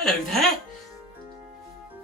Hello there.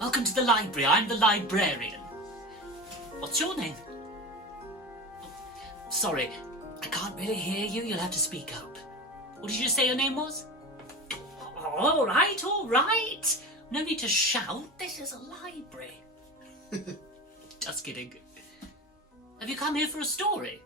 Welcome to the library. I'm the librarian. What's your name? Oh, sorry, I can't really hear you. You'll have to speak up. What did you say your name was? All right. No need to shout. This is a library. Just kidding. Have you come here for a story?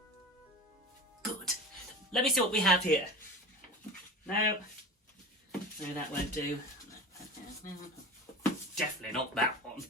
Good. Let me see what we have here. No, that won't do. Definitely not that one.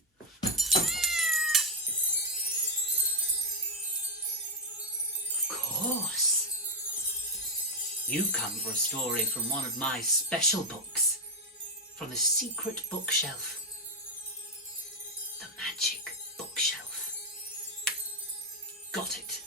Of course. You come for a story from one of my special books. From the secret bookshelf. The magic bookshelf. Got it.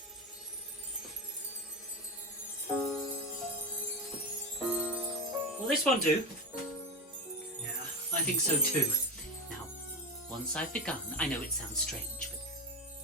Will this one do? Yeah, I think so too. Now, once I've begun, I know it sounds strange, but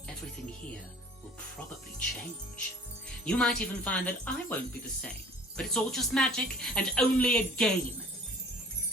everything here will probably change. You might even find that I won't be the same, but it's all just magic and only a game.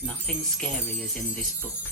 Nothing scary is in this book,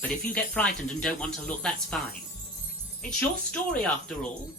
but if you get frightened and don't want to look, that's fine. It's your story after all.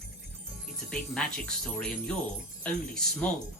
It's a big magic story and you're only small.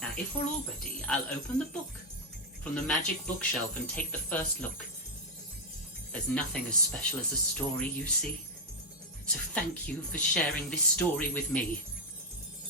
Now, if we're all ready, I'll open the book from the magic bookshelf and take the first look. There's nothing as special as a story, you see. So thank you for sharing this story with me.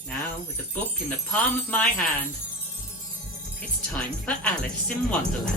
Now, with the book in the palm of my hand, it's time for Alice in Wonderland.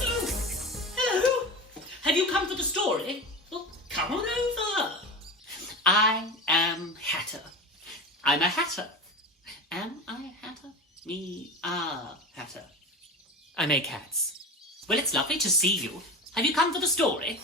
Oh, hello. Have you come for the story? Well, come on over. I am Hatter. I'm a hatter. Am I a hatter? We are Hatter. I make hats. Well, it's lovely to see you. Have you come for the story?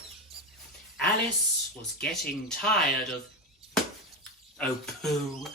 Alice was getting tired of... Oh, pooh.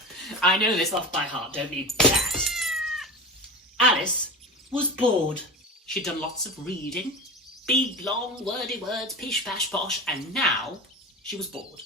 I know this off by heart, don't need that. Alice was bored. She'd done lots of reading. Big, long, wordy words, pish, pash, posh, and now she was bored.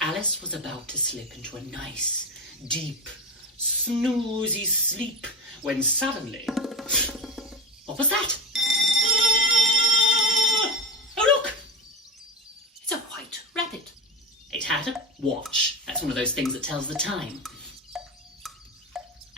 Alice was about to slip into a nice, deep, snoozy sleep when suddenly... What was that? Oh, look! It's a white rabbit. It had a watch. That's one of those things that tells the time.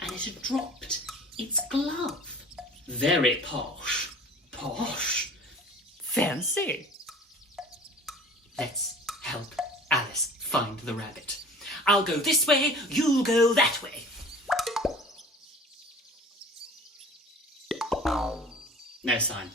And it had dropped its glove. Very posh. Posh. Fancy. Let's help Alice find the rabbit. I'll go this way, you go that way. No sign.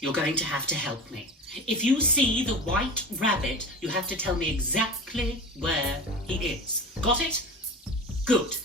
You're going to have to help me. If you see the white rabbit, you have to tell me exactly where he is. Got it? Good.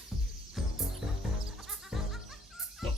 What?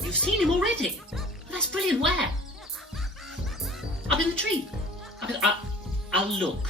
You've seen him already? That's brilliant. Where? Up in the tree. I'll look.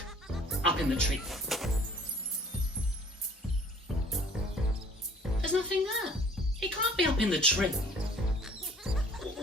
Up in the tree. There's nothing there. He can't be up in the tree.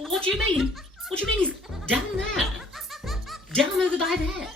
What do you mean? What do you mean he's down there? Down over by there.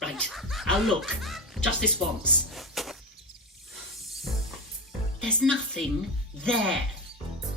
Right, I'll look. Just this once. There's nothing there.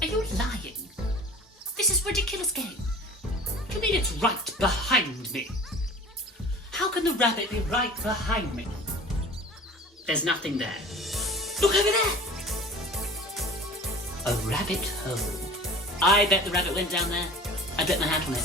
Are you lying? This is a ridiculous game. Do you mean it's right behind me? How can the rabbit be right behind me? There's nothing there. Look over there. A rabbit hole. I bet the rabbit went down there. I bet my hat on it.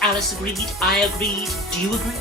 Alice agreed, I agreed. Do you agree?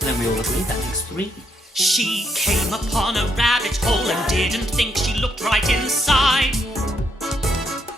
Then we all agree, that makes 3. She came upon a rabbit hole and didn't think she looked right inside.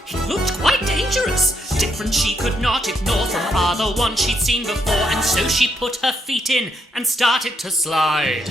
He looked quite dangerous. Different she could not ignore from other ones she'd seen before, and so she put her feet in and started to slide.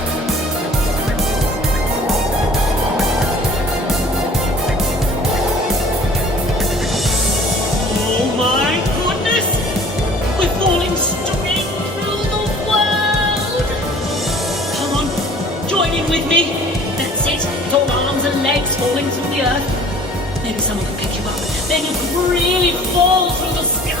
With me. That's it. With all arms and legs falling through the earth. Maybe someone can pick you up. Then you can really fall through the sky.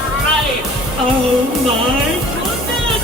Oh my goodness!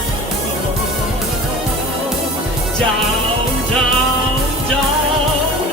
Down, down, down!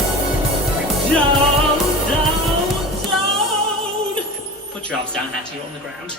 Down, down, down! Put your arms down, Hattie, you're on the ground.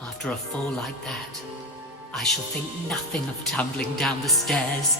After a fall like that, I shall think nothing of tumbling down the stairs.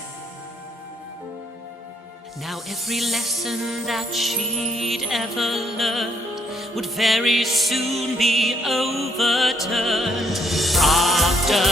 Now every lesson that she'd ever learned would very soon be overturned. After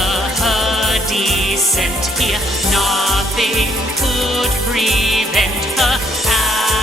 her descent here, nothing could prevent her.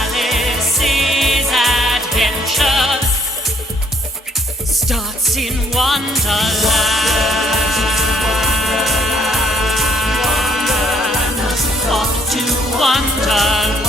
Alice's adventure starts in Wonderland. Off to Wonderland.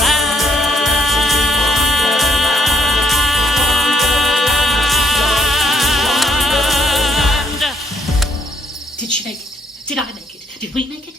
Did she make it? Did I make it? Did we make it?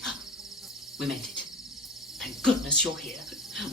We made it. Thank goodness you're here.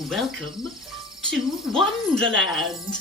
Welcome to Wonderland.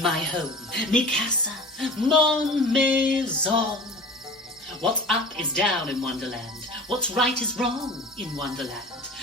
My home, mi casa, mon maison. What's up is down in Wonderland. What's right is wrong in Wonderland.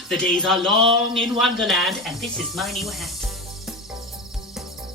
The days are long in Wonderland, and this is my new hat.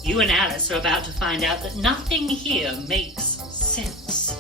You and Alice are about to find out that nothing here makes sense.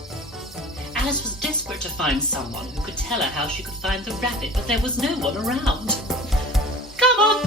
Alice was desperate to find someone who could tell her how she could find the rabbit, but there was no one around. Come on!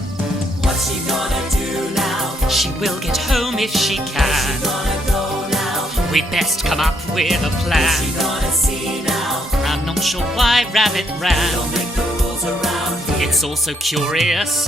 What's she gonna do now? She will get home if she Where's can. she gonna go now? We'd best come up with a Who's she plan. gonna see now? I'm not sure why Rabbit Don't ran. make the rules around here. It's also curious.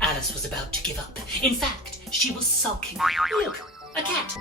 Alice was about to give up. In fact, she was sulking. Look, a cat.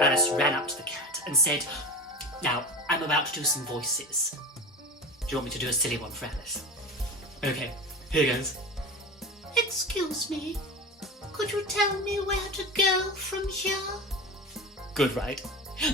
Alice ran up to the cat and said, "Now, I'm about to do some voices. Do you want me to do a silly one for Alice?" Okay, here goes. Excuse me, could you tell me where to go from here? Good, right?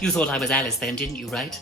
You thought I was Alice then, didn't you, right?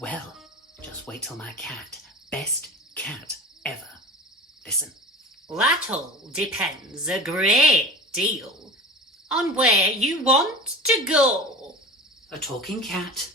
Well, just wait till my cat, best cat ever. Listen. That all depends a great deal on where you want to go. A talking cat.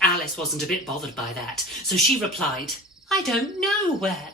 Alice wasn't a bit bothered by that, so she replied, I don't know where.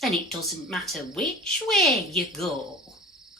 Then it doesn't matter which way you go.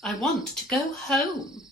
I want to go home.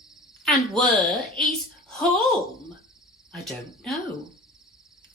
And where is home? I don't know.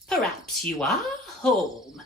Perhaps you are home.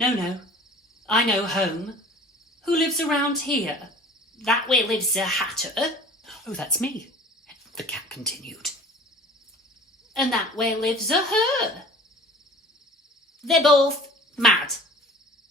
No. I know home. Who lives around here? That way lives a hatter. Oh, that's me. The cat continued. And that way lives a her. They're both mad.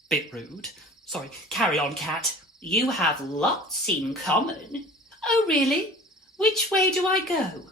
Bit rude. Sorry, carry on, cat. You have lots in common. Oh, really? Which way do I go?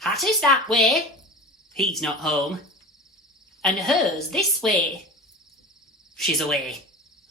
Hatter's that way. He's not home. And her's this way. She's away.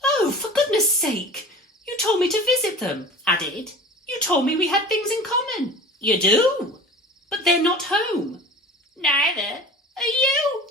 Oh, for goodness sake. You told me to visit them. I did. You told me we had things in common. You do. But they're not home. Neither are you.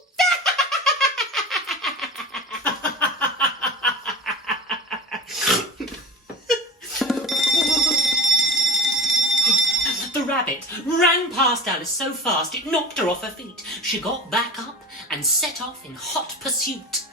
The rabbit ran past Alice so fast it knocked her off her feet. She got back up and set off in hot pursuit.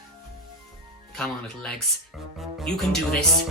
Come on, little legs. You can do this.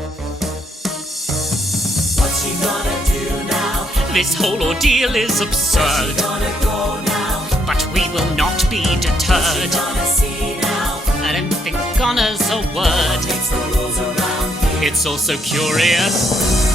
What's she gonna do now? This whole ordeal is Where's absurd, she gonna go now? but we will not be Who's she deterred. gonna see now? I don't think honor's a word. Makes the rules around here. It's also curious.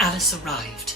Alice arrived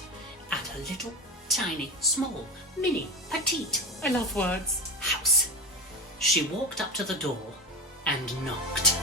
at a little, tiny, small, mini, petite, I love words, house. She walked up to the door and knocked.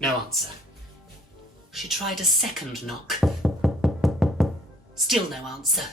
No answer. She tried a second knock. Still no answer.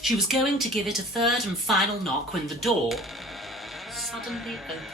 She was going to give it a third and final knock when the door suddenly opened.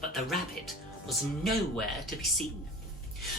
But the rabbit was nowhere to be seen.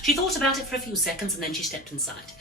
She thought about it for a few seconds and then she stepped inside.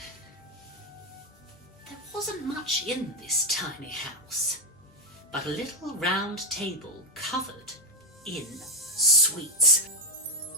There wasn't much in this tiny house, but a little round table covered in sweets.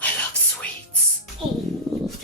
I love sweets. All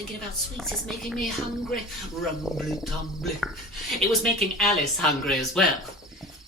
thinking about sweets is making me hungry. Rumbly tumbly. It was making Alice hungry as well.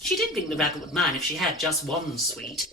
She didn't think the rabbit would mind if she had just one sweet.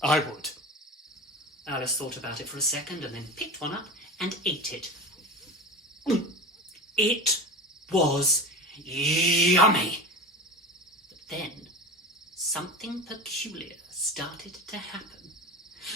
I would. Alice thought about it for a second and then picked one up and ate it. It was yummy. But then something peculiar started to happen.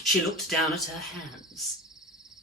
She looked down at her hands,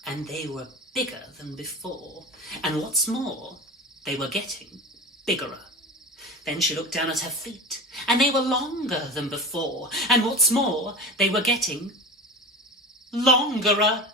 and they were bigger than before. And what's more, they were getting bigger. Then she looked down at her feet, and they were longer than before. And what's more, they were getting longer.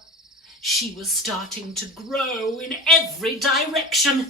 She was starting to grow in every direction.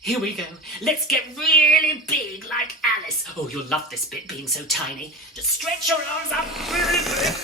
Here we go. Let's get really big like Alice. Oh, you'll love this bit, being so tiny. Just stretch your arms up really big.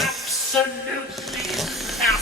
Absolutely.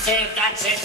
That's it.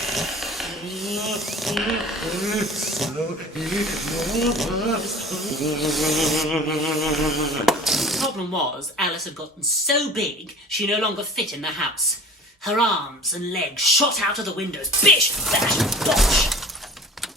The problem was, Alice had gotten so big, she no longer fit in the house. Her arms and legs shot out of the windows. Bish, bash, bosh.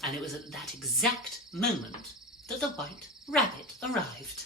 And it was at that exact moment that the White Rabbit arrived.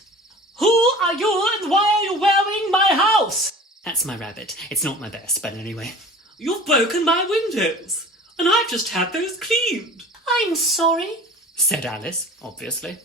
Who are you and why are you wearing my house? That's my rabbit. It's not my best, but anyway. You've broken my windows, and I've just had those cleaned. I'm sorry, said Alice, obviously.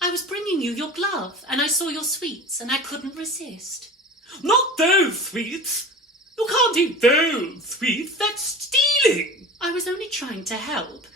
I was bringing you your glove, and I saw your sweets, and I couldn't resist. Not those sweets. You can't eat those sweets. That's stealing. I was only trying to help.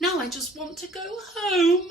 Now I just want to go home.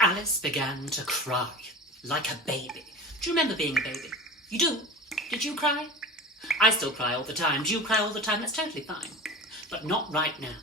Alice began to cry like a baby. Do you remember being a baby? You do? Did you cry? I still cry all the time. Do you cry all the time? That's totally fine. But not right now.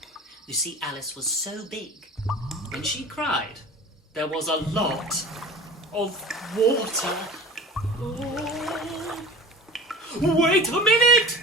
You see, Alice was so big. When she cried, there was a lot of water. Oh. Wait a minute!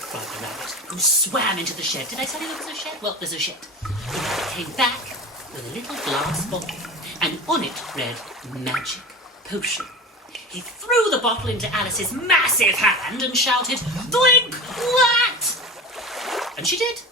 Cried the rabbit, who swam into the shed. Did I tell you there was a shed? Well, there's a shed. He came back with a little glass bottle, and on it read Magic Potion. He threw the bottle into Alice's massive hand and shouted, Drink that! And she did.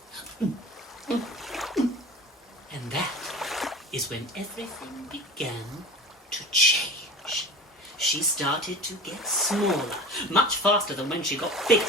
And that is when everything began to change. She started to get smaller, much faster than when she got bigger.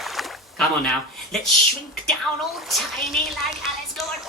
Come on now, let's shrink down all tiny like Alice. Go on,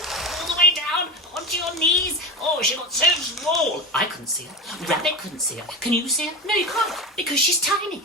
all the way down onto your knees. Oh, she got so small. I couldn't see her. Rabbit couldn't see her. Can you see her? No, you can't, because she's tiny.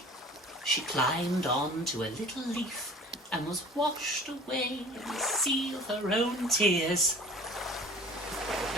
She climbed onto a little leaf and was washed away in the sea of her own tears.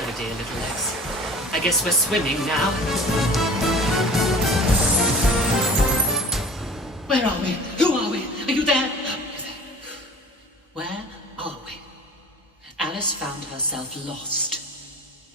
Oh dear little legs. I guess we're swimming now. Where are we? Who are we? Are you there? Where are we? Alice found herself lost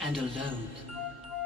and alone,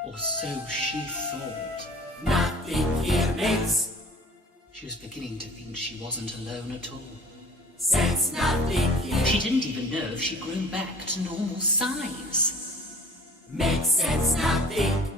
or so she thought. Nothing here makes She was beginning to think she wasn't alone at all. sense, nothing here She didn't even know if she'd grown back to normal size. makes sense, nothing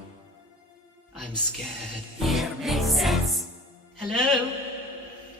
I'm scared. here makes sense. Hello?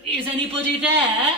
Is anybody there?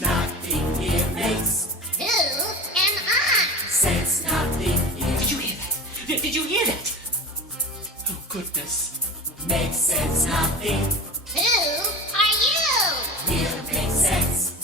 Nothing here makes Who am I? sense, nothing here Did you hear that? Did you hear that? Oh, goodness. makes sense, nothing Who are you? here makes sense.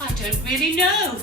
I don't really know,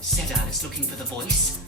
said Alice, looking for the voice.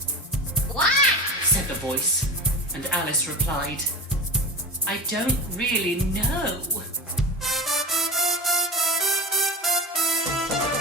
What? Said the voice, and Alice replied, I don't really know.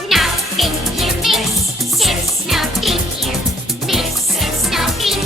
Nothing here makes sense. Nothing here makes sense. Nothing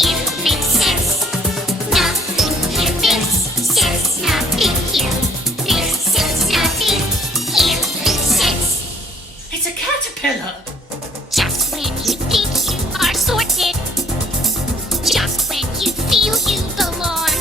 here makes sense. Nothing here makes sense. Nothing here makes sense. Nothing here makes sense. It's a caterpillar. Just when you think you are sorted, just when you feel you belong,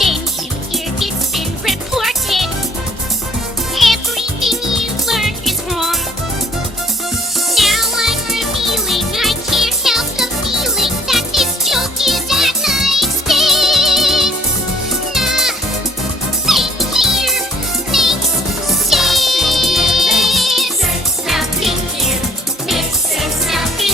then you hear it's been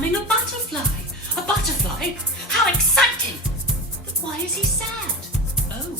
becoming a butterfly. A butterfly? How exciting! But why is he sad? Oh.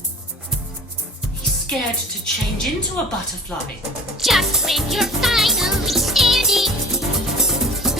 He's scared to change into a butterfly. Just when you're finally standing,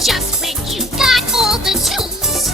just when you've got all the tools,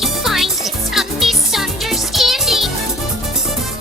you find it's a misunderstanding.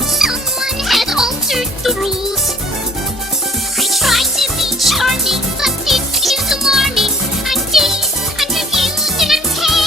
Someone had altered the rules. I tried to be charming, but it feels alarming. I'm dazed, I'm confused, and I'm tense.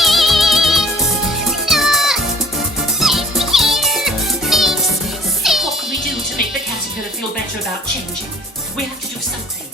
Nothing here makes sense. What can we do to make the caterpillar feel better about changing? We have to do something.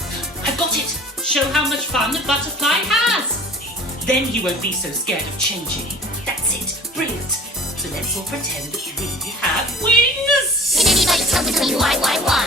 I've got it. Show how much fun the butterfly has. Then he won't be so scared of changing. That's it. Brilliant. So let's all pretend that we have wings. Can anybody tell me why?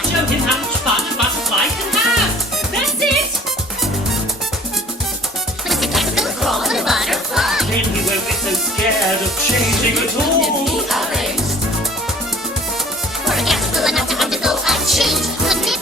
Show him how much fun a butterfly can have. That's it. But the caterpillar crawl on a butterfly. Then he won't be so scared of changing at all. For a caterpillar not to undergo a change,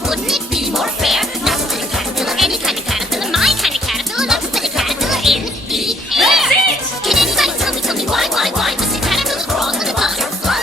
wouldn't it be more fair not to put a caterpillar, any kind of caterpillar, my kind of caterpillar, not to put a caterpillar in the air? That's it. Can anybody tell me why? Must the caterpillar crawl on a butterfly?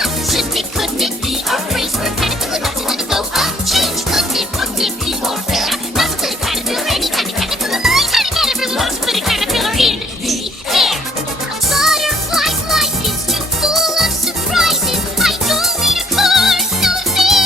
Couldn't it be a race for a caterpillar not to undergo a change? Wouldn't it be more fair not to put a caterpillar, any kind of caterpillar, my kind of caterpillar, not to put a caterpillar in the air? A butterfly's life is too full of surprises. I don't need a car, no fair,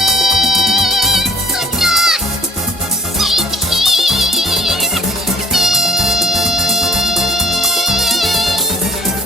but nothing here.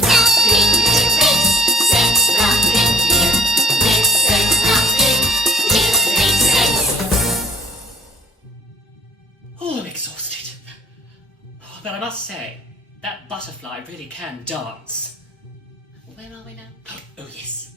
Nothing here makes sense. Nothing here makes sense. Nothing here makes sense. Oh, I'm exhausted. But I must say, that butterfly really can dance. Where are we now? Oh, yes.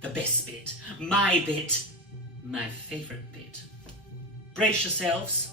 The best bit. My bit. My favourite bit. Brace yourselves.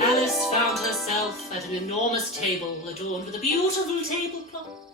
Alice found herself at an enormous table adorned with a beautiful tablecloth.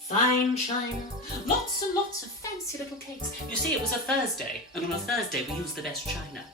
Fine china, lots and lots of fancy little cakes. You see, it was a Thursday, and on a Thursday we use the best china.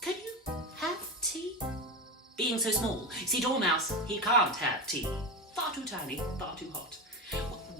Can you have tea? Being so small, see, Dormouse, he can't have tea. Far too tiny, far too hot.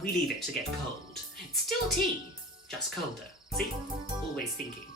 We leave it to get cold. It's still tea, just colder. See? Always thinking.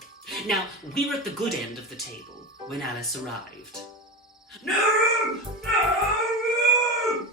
Now, we were at the good end of the table when Alice arrived. No! No!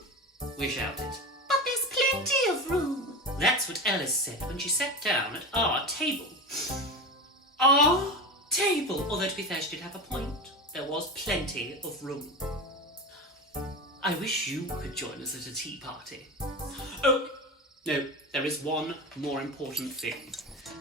We shouted. But there's plenty of room. That's what Alice said when she sat down at our table. Our table. Although, to be fair, she did have a point. There was plenty of room. I wish you could join us at a tea party. Oh, no, there is one more important thing.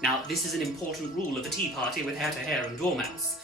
Now, this is an important rule of a tea party with Hatter Hare and Dormouse.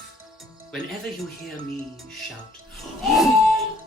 Whenever you hear me shout,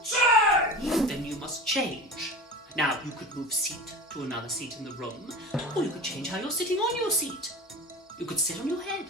"Change!" then you must change. Now, you could move seat to another seat in the room, or you could change how you're sitting on your seat. You could sit on your head.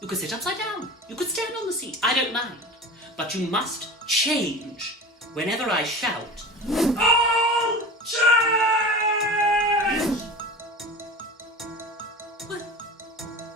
You could sit upside down. You could stand on the seat. I don't mind. But you must change whenever I shout, "All change!" What?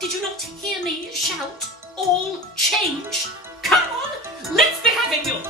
Did you not hear me shout, "All change"? Come on, let's be having you!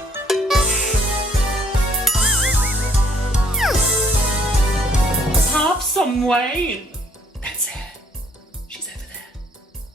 Have some wine. That's her. She's over there,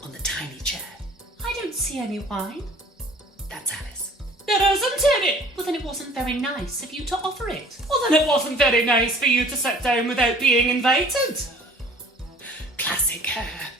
on the tiny chair. I don't see any wine. That's Alice. There isn't any. Well, then it wasn't very nice of you to offer it. Well, then it wasn't very nice for you to sit down without being invited. Classic hair.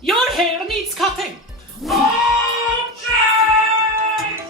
Your hair needs cutting. Oh, change!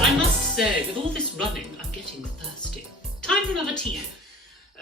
I must say, with all this running, I'm getting thirsty. Time for another tea.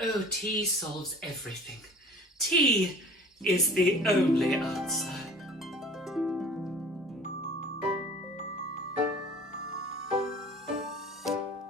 Oh, tea solves everything. Tea is the only answer.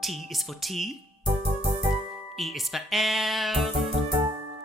T is for tea. E is for elm.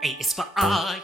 A is for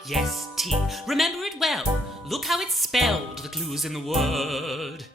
yes, tea. Remember it well. Look how it's spelled, the clues in the word.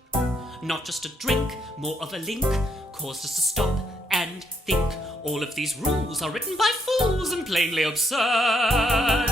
Not just a drink, more of a link, caused us to stop and think. All of these rules are written by fools and plainly absurd.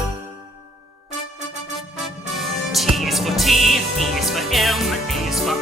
T is for tea, E is for M, A is for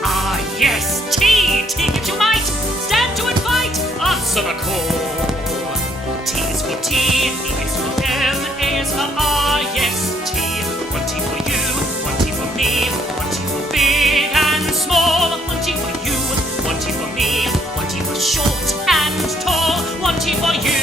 yes, tea. Take it you might. answer the call. T is for T, E is for M, A is for R, yes, T. One T for you, one T for me, one T for big and small. One T for you, one T for me, one T for short and tall. One T for you,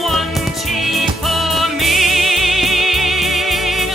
one T for me,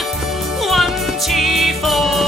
one T for all.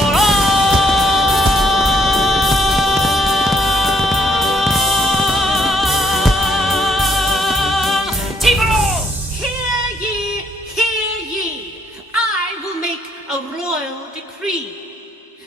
T for all! Hear ye, hear ye. I will make a royal decree.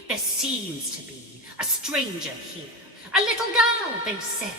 There seems to be a stranger here, a little girl, they say.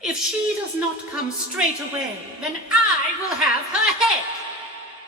If she does not come straight away, then I will have her head.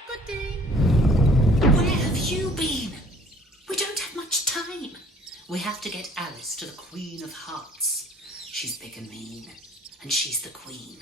Good day. Where have you been? We don't have much time. We have to get Alice to the Queen of Hearts. She's big and mean, and she's the Queen.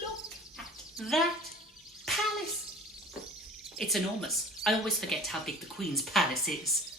Look at that palace. It's enormous. I always forget how big the Queen's palace is.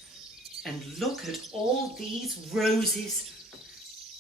And look at all these roses.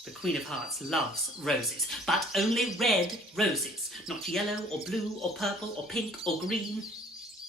The Queen of Hearts loves roses, but only red roses, not yellow or blue or purple or pink or green,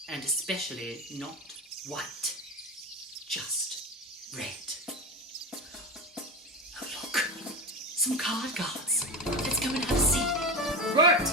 and especially not white. Just red. Oh, look. Some card guards. Let's go and have a seat. Right,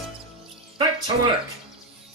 back to work.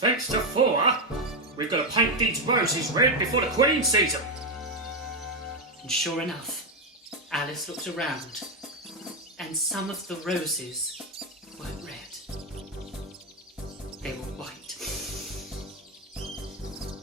Thanks to Flora, we've got to paint these roses red before the Queen sees them. And sure enough, Alice looked around, and some of the roses weren't red. They were white.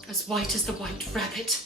As white as the white rabbit.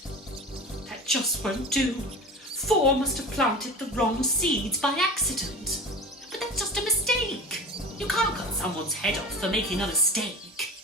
That just won't do. 4 must have planted the wrong seeds by accident. But that's just a mistake. You can't cut someone's head off for making a mistake.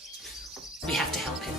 We have to help him.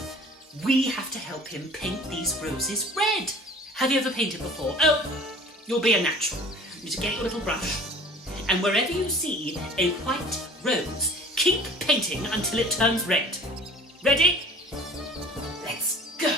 We have to help him paint these roses red. Have you ever painted before? Oh, you'll be a natural. You need to get your little brush. And wherever you see a white rose, keep painting until it turns red. Ready? Let's go.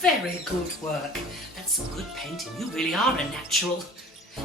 Very good work. That's some good painting. You really are a natural.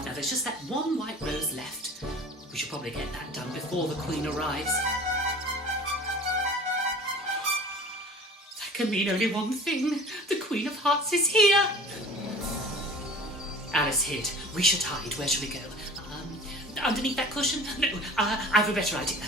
Now there's just that one white rose left. We should probably get that done before the Queen arrives. That can mean only one thing. The Queen of Hearts is here. Alice hid. We should hide. Where should we go? Underneath that cushion? No, I have a better idea.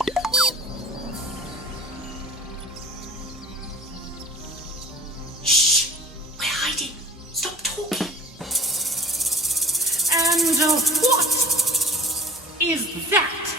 Shh! We're hiding. Stop talking. And what is that?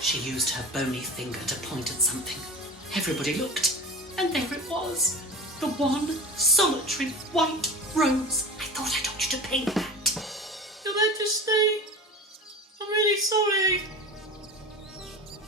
She used her bony finger to point at something. Everybody looked, and there it was. The one solitary white rose. I thought I told you to paint that. Your Majesty, I'm really sorry.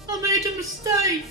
I made a mistake.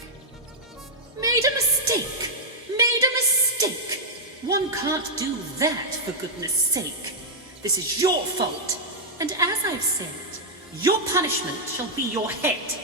Made a mistake. Made a mistake. One can't do that, for goodness sake. This is your fault. And as I've said, your punishment shall be your head.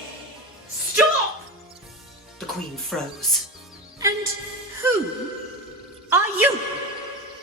Stop! The Queen froze. And who are you?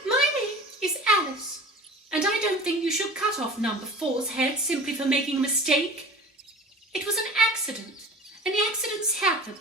My name is Alice, and I don't think you should cut off number 4's head simply for making a mistake. It was an accident, and the accidents happen.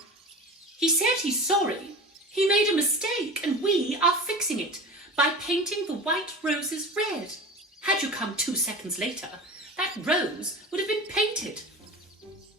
He said he's sorry. He made a mistake, and we are fixing it by painting the white roses red. Had you come 2 seconds later, that rose would have been painted.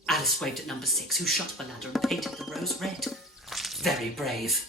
Alice waved at number 6, who shot up a ladder and painted the rose red. Very brave.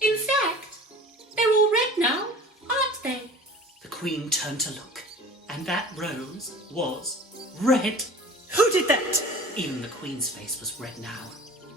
In fact, they're all red now, aren't they? The Queen turned to look, and that rose was red. Who did that? Even the Queen's face was red now.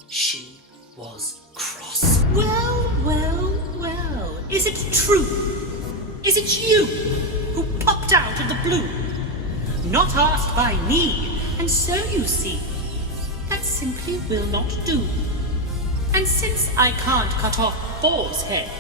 She was cross. Well, well, well. Is it true? Is it you who popped out of the blue? Not asked by me, and so you see, that simply will not do. And since I can't cut off 4's head,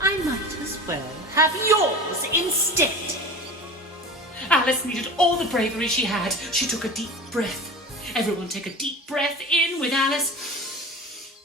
I might as well have yours instead. Alice needed all the bravery she had. She took a deep breath. Everyone take a deep breath in with Alice.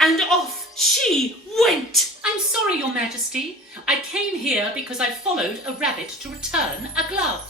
And off she went. I'm sorry, Your Majesty. I came here because I followed a rabbit to return a glove.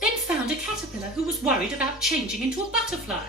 Then found a caterpillar who was worried about changing into a butterfly.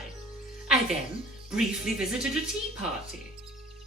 I then briefly visited a tea party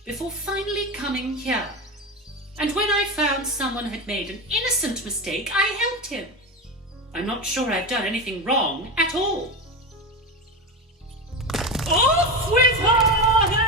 before finally coming here. And when I found someone had made an innocent mistake, I helped him. I'm not sure I've done anything wrong at all. Off with her head!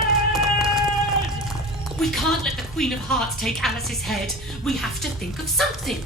We can't let the Queen of Hearts take Alice's head. We have to think of something.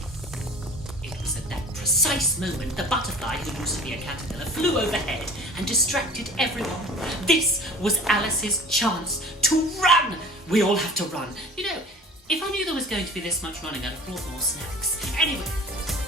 It was at that precise moment the butterfly, who used to be a caterpillar, flew overhead and distracted everyone. This was Alice's chance to run. We all have to run. You know, if I knew there was going to be this much running, I'd have brought more snacks. Anyway,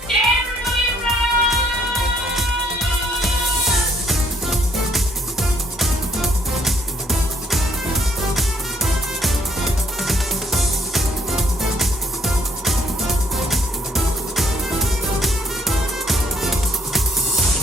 everybody run!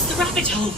The rabbit hole.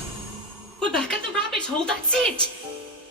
We're back at the rabbit hole, that's it.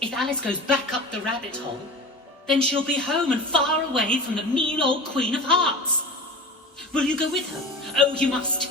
If Alice goes back up the rabbit hole, then she'll be home and far away from the mean old Queen of Hearts. Will you go with her? Oh, you must.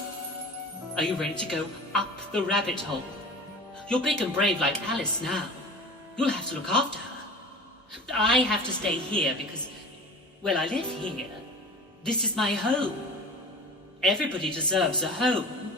Are you ready to go up the rabbit hole? You're big and brave like Alice now. You'll have to look after her. I have to stay here because, well, I live here. This is my home. Everybody deserves a home.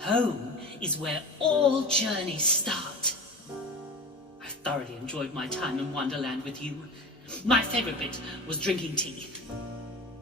Home is where all journeys start. I've thoroughly enjoyed my time in Wonderland with you. My favourite bit was drinking tea.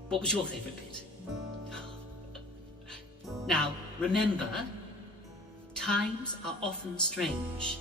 What was your favourite bit? Now, remember, times are often strange,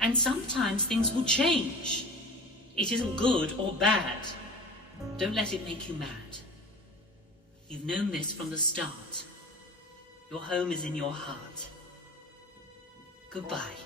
and sometimes things will change. It isn't good or bad. Don't let it make you mad. You've known this from the start. Your home is in your heart. Goodbye.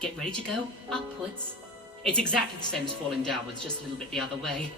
Get ready to go upwards. It's exactly the same as falling downwards, just a little bit the other way.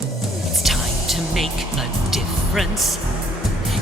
It's time to make a difference.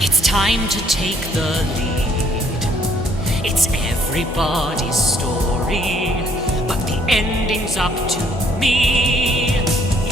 It's time to take the lead. It's everybody's story, but the ending's up to me.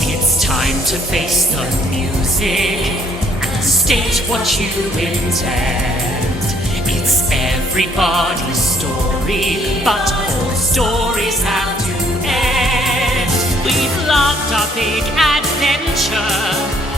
It's time to face the music and state what you intend. It's everybody's story, but all stories have to end. We've loved our big adventure,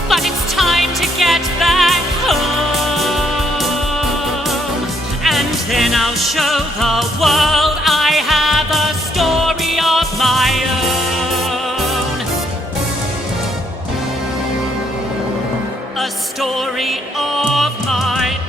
but it's time to get back home. And then I'll show the world I have a story of my own. A story of my own.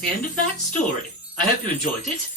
The end of that story. I hope you enjoyed it.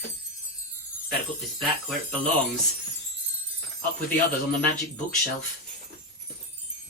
Better put this back where it belongs. Up with the others on the magic bookshelf.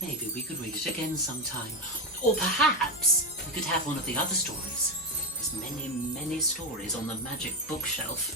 Maybe we could read it again sometime. Or perhaps we could have one of the other stories. There's many, many stories on the magic bookshelf.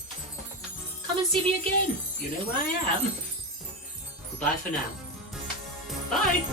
Come and see me again. You know where I am. Goodbye for now. Bye.